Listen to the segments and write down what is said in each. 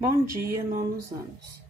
Bom dia, nonos anos.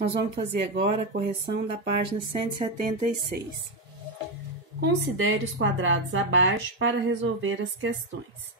Nós vamos fazer agora a correção da página 176. Considere os quadrados abaixo para resolver as questões.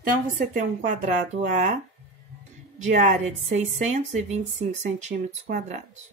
Então, você tem um quadrado A de área de 625 centímetros quadrados.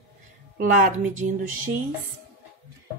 Lado medindo x.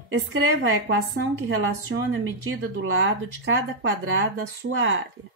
Escreva a equação que relaciona a medida do lado de cada quadrado à sua área.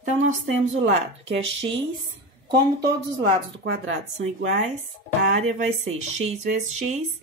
Então, nós temos o lado que é x. Como todos os lados do quadrado são iguais, a área vai ser x vezes x,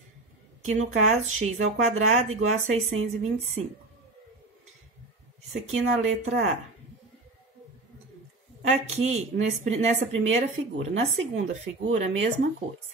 que no caso x ao quadrado igual a 625. Isso aqui na letra A. Aqui, nessa primeira figura. Na segunda figura, a mesma coisa.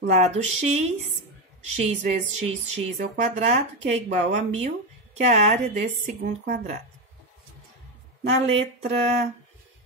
Lado x, x vezes x, x ao quadrado, que é igual a 1000, que é a área desse segundo quadrado.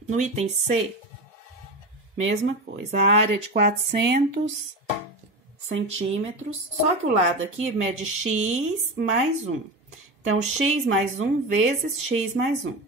No item C, mesma coisa, a área de 400 centímetros, só que o lado aqui mede x mais 1. Então, x mais 1 vezes x mais 1,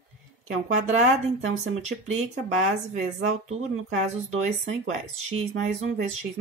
que é um quadrado, então você multiplica base vezes altura, no caso os dois são iguais. X mais 1 vezes x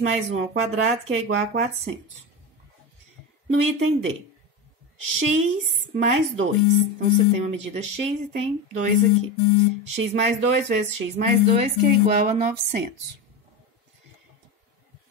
mais 1 ao quadrado, que é igual a 400. No item D, x mais 2. Então, você tem uma medida x e tem 2 aqui. X mais 2 vezes x mais 2, que é igual a 900.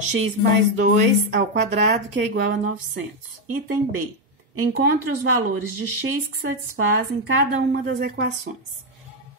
X mais 2 ao quadrado, que é igual a 900. Item B. Encontre os valores de x que satisfazem cada uma das equações.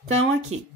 Então, aqui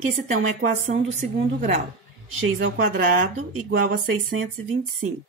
você tem uma equação do segundo grau. X ao quadrado igual a 625.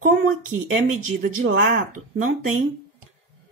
Como aqui é medida de lado, não tem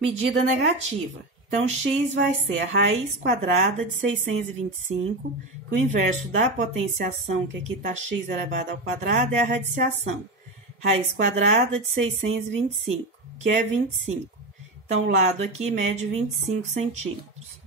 medida negativa. Então, x vai ser a raiz quadrada de 625, que o inverso da potenciação, que aqui está x elevado ao quadrado, é a radiciação. Raiz quadrada de 625, que é 25. Então, o lado aqui mede 25 centímetros.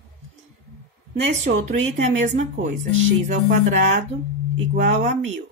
Nesse outro item, a mesma coisa. X ao quadrado igual a 1000.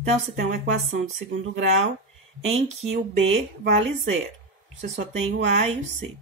Então, você tem uma equação do segundo grau, em que o B vale zero. Você só tem o A e o C.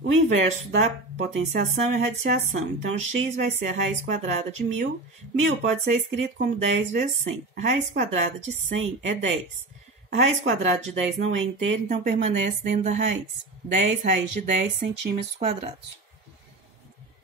O inverso da potenciação é a radiciação. Então, x vai ser a raiz quadrada de 1000. 1000 pode ser escrito como 10 vezes 100. A raiz quadrada de 100 é 10. A raiz quadrada de 10 não é inteira, então permanece dentro da raiz. 10 raiz de 10 centímetros quadrados.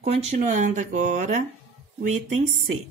Continuando agora, o item C.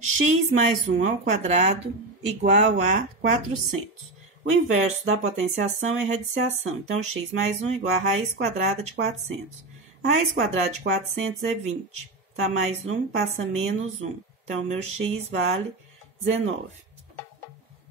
X mais 1 ao quadrado igual a 400. O inverso da potenciação é a radiciação. Então, x mais 1 igual a raiz quadrada de 400. A raiz quadrada de 400 é 20. Tá mais 1, passa menos 1. Então, o meu x vale 19.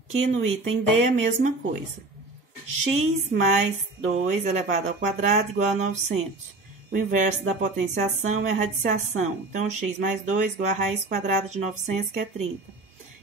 Aqui no item D é a mesma coisa. X mais 2 elevado ao quadrado igual a 900. O inverso da potenciação é a radiciação. Então, x mais 2 igual a raiz quadrada de 900, que é 30.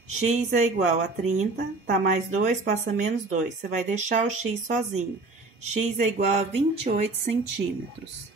X é igual a 30, tá mais 2, passa menos 2. Você vai deixar o x sozinho. X é igual a 28 centímetros,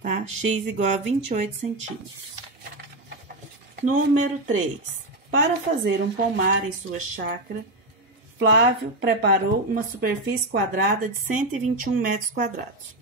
tá? X igual a 28 centímetros. Número 3. Para fazer um pomar em sua chácara, Flávio preparou uma superfície quadrada de 121 metros quadrados.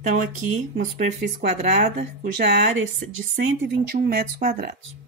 Então, aqui, uma superfície quadrada, cuja área é de 121 metros quadrados.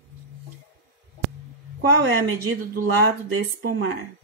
Qual é a medida do lado desse pomar?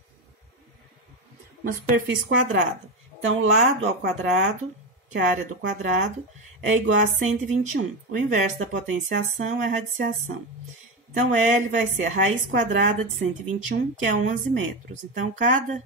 Uma superfície quadrada. Então, o lado ao quadrado, que é a área do quadrado, é igual a 121. O inverso da potenciação é a radiciação. Então, L vai ser a raiz quadrada de 121, que é 11 metros. Então, cada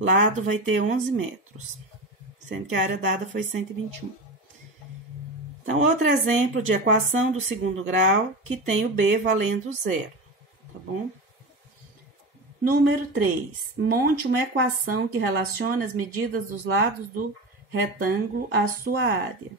lado vai ter 11 metros, sendo que a área dada foi 121. Então, outro exemplo de equação do segundo grau, que tem o B valendo zero. Tá bom? Número 3. Monte uma equação que relaciona as medidas dos lados do retângulo à sua área.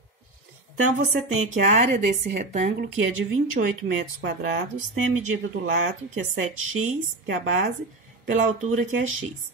Então, você tem aqui a área desse retângulo, que é de 28 metros quadrados, tem a medida do lado, que é 7x, que é a base, pela altura, que é x.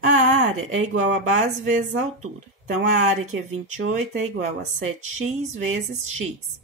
A área é igual a base vezes a altura. Então, a área, que é 28, é igual a 7x vezes x.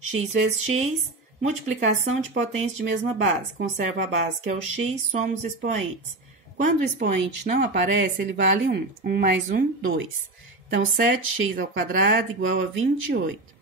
X vezes x, multiplicação de potência de mesma base. Conserva a base, que é o x, soma os expoentes. Quando o expoente não aparece, ele vale 1. 1 mais 1, 2. Então, 7x ao quadrado igual a 28.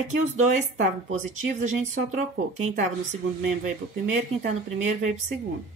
Aqui os dois estavam positivos, a gente só trocou. Quem estava no segundo membro veio para o primeiro, quem está no primeiro veio para o segundo.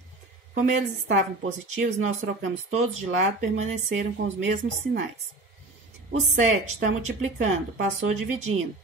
Como eles estavam positivos, nós trocamos todos de lado, permaneceram com os mesmos sinais. O 7 está multiplicando, passou dividindo.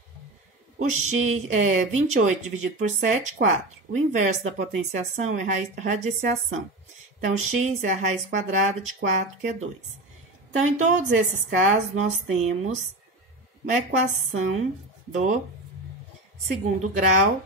O x, 28 dividido por 7, 4. O inverso da potenciação é radiciação. Então, x é a raiz quadrada de 4, que é 2. Então, em todos esses casos, nós temos uma equação do segundo grau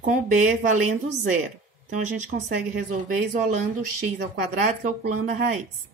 com o b valendo 0. Então, a gente consegue resolver isolando o x ao quadrado e calculando a raiz.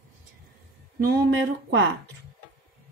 Número 4.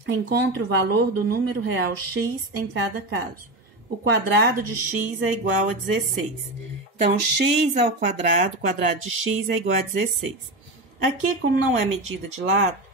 Encontre o valor do número real x em cada caso. O quadrado de x é igual a 16. Então, x ao quadrado, o quadrado de x é igual a 16. Aqui, como não é medida de lado,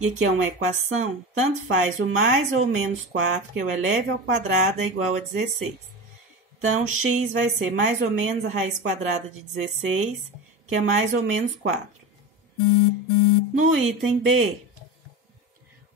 e aqui é uma equação, tanto faz o mais ou menos 4, que eu eleve ao quadrado, é igual a 16. Então, x vai ser mais ou menos a raiz quadrada de 16, que é mais ou menos 4. No item B,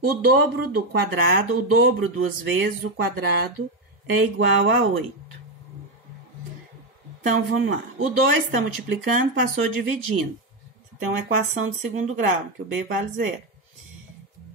o dobro do quadrado, o dobro 2 vezes o quadrado, é igual a 8. Então, vamos lá. O 2 está multiplicando, passou dividindo. Então, a equação do segundo grau, que o b vale 0.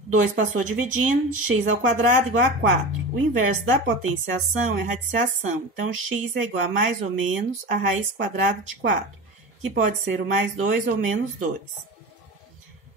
2 passou dividindo, x ao quadrado igual a 4. O inverso da potenciação é radiciação. Então, x é igual a mais ou menos a raiz quadrada de 4, que pode ser o mais 2 ou menos 2.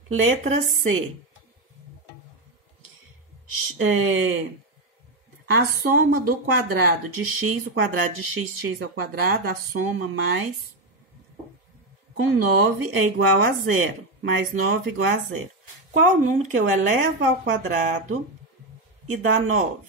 Letra C. A soma do quadrado de x, o quadrado de x, x ao quadrado, a soma mais com 9 é igual a 0, mais 9 igual a 0. Qual o número que eu elevo ao quadrado e dá 9?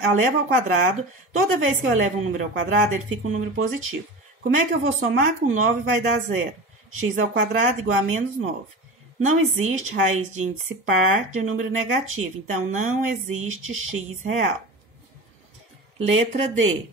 Eleva ao quadrado, toda vez que eu elevo um número ao quadrado, ele fica um número positivo. Como é que eu vou somar com 9 vai dar 0? X ao quadrado igual a menos 9. Não existe raiz de índice par de número negativo, então não existe x real. Letra D.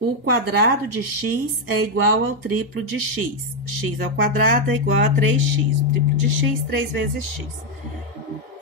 O quadrado de x é igual ao triplo de x. X ao quadrado é igual a 3x. O triplo de x, 3 vezes x.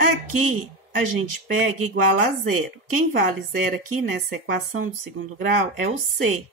Aqui, a gente pega igual a 0. Quem vale 0 aqui nessa equação do segundo grau é o c.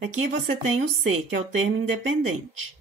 Aqui você tem o c, que é o termo independente,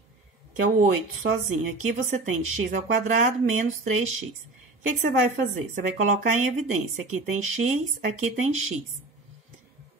que é o 8 sozinho. Aqui você tem x ao quadrado menos 3x. O que você vai fazer? Você vai colocar em evidência. Aqui tem x, aqui tem x.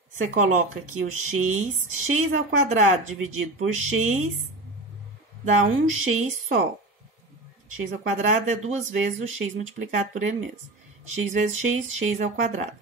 Você coloca aqui o x, x ao quadrado dividido por x, dá 1x só. X ao quadrado é 2 vezes o x multiplicado por ele mesmo. X vezes x, x ao quadrado.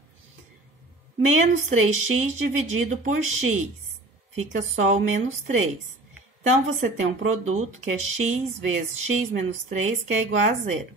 Menos 3x dividido por x, fica só o menos 3. Então, você tem um produto que é x vezes x menos 3, que é igual a 0.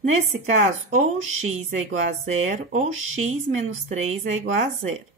Nesse caso, ou x é igual a 0, ou x menos 3 é igual a 0.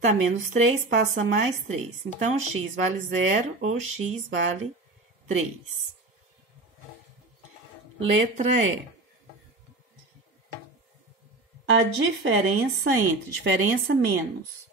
Tá, menos 3 passa mais 3. Então, x vale 0 ou x vale 3. Letra E. A diferença entre, diferença menos,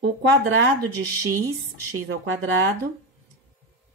o quadrado de x, x ao quadrado,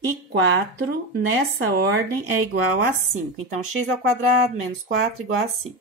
e 4, nessa ordem, é igual a 5. Então, x ao quadrado menos 4 igual a 5.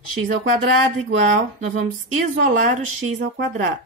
X ao quadrado igual, nós vamos isolar o x ao quadrado.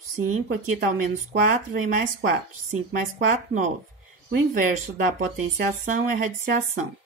5, aqui está o menos 4, vem mais 4. 5 mais 4, 9. O inverso da potenciação é radiciação.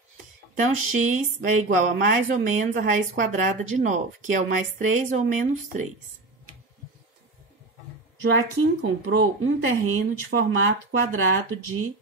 Então, x é igual a mais ou menos a raiz quadrada de 9, que é o mais 3 ou menos 3. Joaquim comprou um terreno de formato quadrado de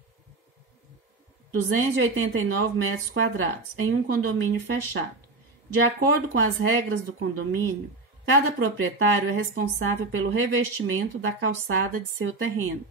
289 metros quadrados em um condomínio fechado. De acordo com as regras do condomínio, cada proprietário é responsável pelo revestimento da calçada de seu terreno.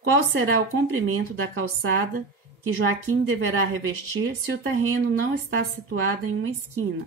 Qual será o comprimento da calçada que Joaquim deverá revestir se o terreno não está situado em uma esquina?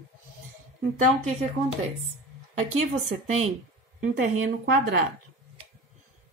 Então, o que acontece? Aqui você tem um terreno quadrado.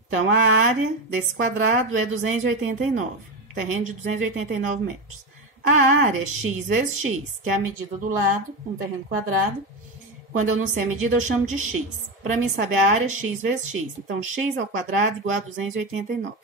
Então, a área desse quadrado é 289, terreno de 289 metros. A área é x vezes x, que é a medida do lado, um terreno quadrado. Quando eu não sei a medida, eu chamo de x. Para mim saber a área, x vezes x. Então, x ao quadrado igual a 289.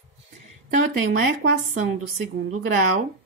Então, eu tenho uma equação do segundo grau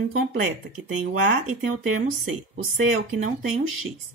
incompleta, que tem o A e tem o termo C. O C é o que não tem o X.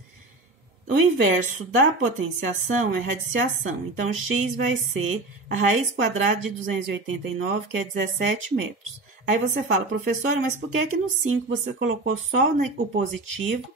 O inverso da potenciação é radiciação. Então, X vai ser a raiz quadrada de 289, que é 17 metros. Aí você fala, professora, mas por que que no 5 você colocou só o positivo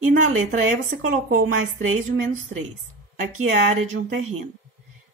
e na letra E você colocou o mais 3 e o menos 3? Aqui é a área de um terreno.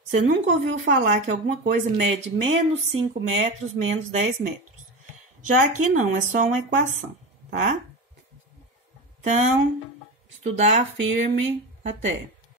Você nunca ouviu falar que alguma coisa mede menos 5 metros, menos 10 metros. Já aqui não, é só uma equação, tá? Então, estudar firme até.